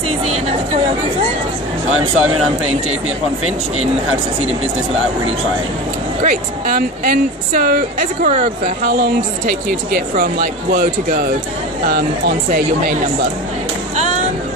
Susie and I'm the choreographer. I'm Simon, I'm playing JP upon Finch in How to Succeed in Business Without Really Trying. Great. And so, as a choreographer, how long does it take you to get from like whoa to go on, say, your main number?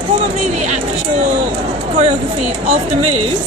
Probably the actual choreography of the move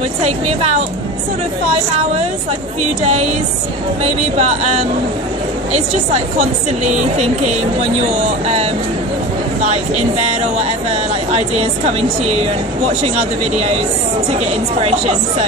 would take me about sort of 5 hours, like a few days maybe, but it's just like constantly thinking when you're like in bed or whatever, like ideas coming to you and watching other videos to get inspiration. So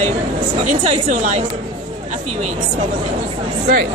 in total, like a few weeks probably. Great.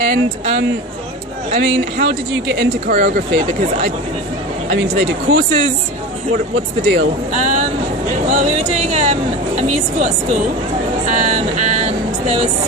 And I mean, how did you get into choreography? Because I mean, do they do courses? What's the deal? Well, we were doing a musical at school, and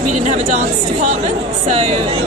we didn't have a dance department, so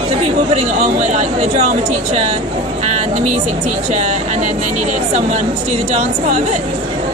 the people putting it on were like the drama teacher and the music teacher, and then they needed someone to do the dance part of it.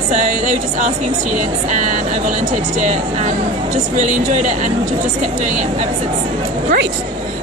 So they were just asking students, and I volunteered to do it, and just really enjoyed it, and have just kept doing it ever since. Great.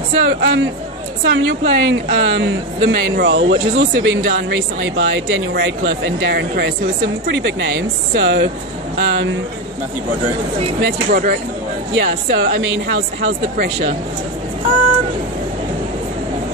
So, Simon, you're playing the main role, which has also been done recently by Daniel Radcliffe and Darren Criss, who are some pretty big names. So, Matthew Broderick. Yeah. So, I mean, how's the pressure?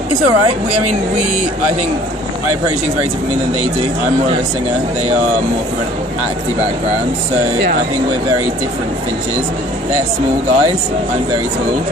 It's all right. I think I approach things very differently than they do. I'm more of a singer. They are more from an acting background. So yeah. I think we're very different Finches. They're small guys. I'm very tall.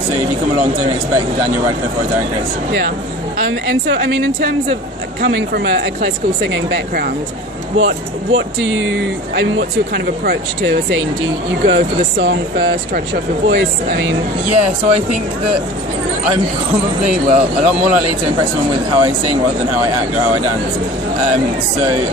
So if you come along, don't expect Daniel Radcliffe or Darren Criss. Yeah. And so, I mean, in terms of coming from a classical singing background, what's your kind of approach to a scene? Do you go for the song first, try to show off your voice? I mean... Yeah, so I think that I'm probably, a lot more likely to impress someone with how I sing rather than how I act or how I dance. So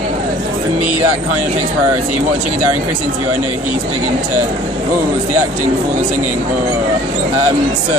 for me, that kind of takes priority. Watching a Darren Criss interview, I know he's big into, it's the acting before the singing. So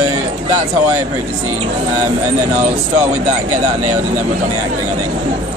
that's how I approach a scene. And then I'll start with that, get that nailed, and then work on the acting, I think.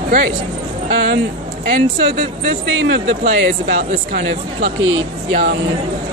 Great. And so the theme of the play is about this kind of plucky young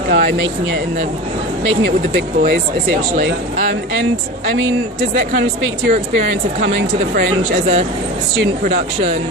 guy making it with the big boys, essentially. And I mean, does that kind of speak to your experience of coming to the Fringe as a student production,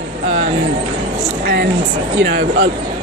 and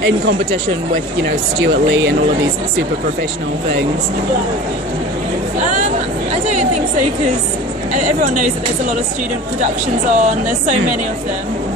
in competition with Stuart Lee and all of these super professional things? I don't think so, because everyone knows that there's a lot of student productions on. There's so many of them.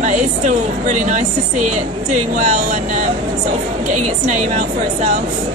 But it's still really nice to see it doing well and sort of getting its name out for itself.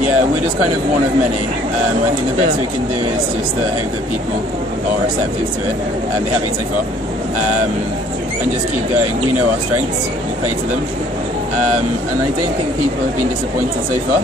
Yeah, we're just kind of one of many. I think the best we can do is just hope that people are receptive to it, and they have been so far. And just keep going. We know our strengths, we'll play to them. And I don't think people have been disappointed so far.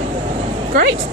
Great.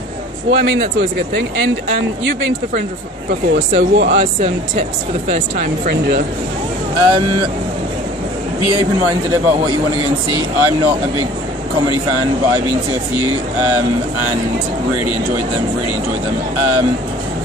Well, I mean, that's always a good thing. And you've been to the Fringe before, so what are some tips for the first-time Fringer? Be open-minded about what you want to go and see. I'm not a big comedy fan, but I've been to a few and really enjoyed them.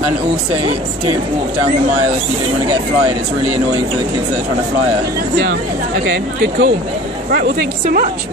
And also, don't walk down the mile if you don't want to get flyed. It's really annoying for the kids that are trying to fly her. Yeah, okay, good call. Right, well, thank you so much.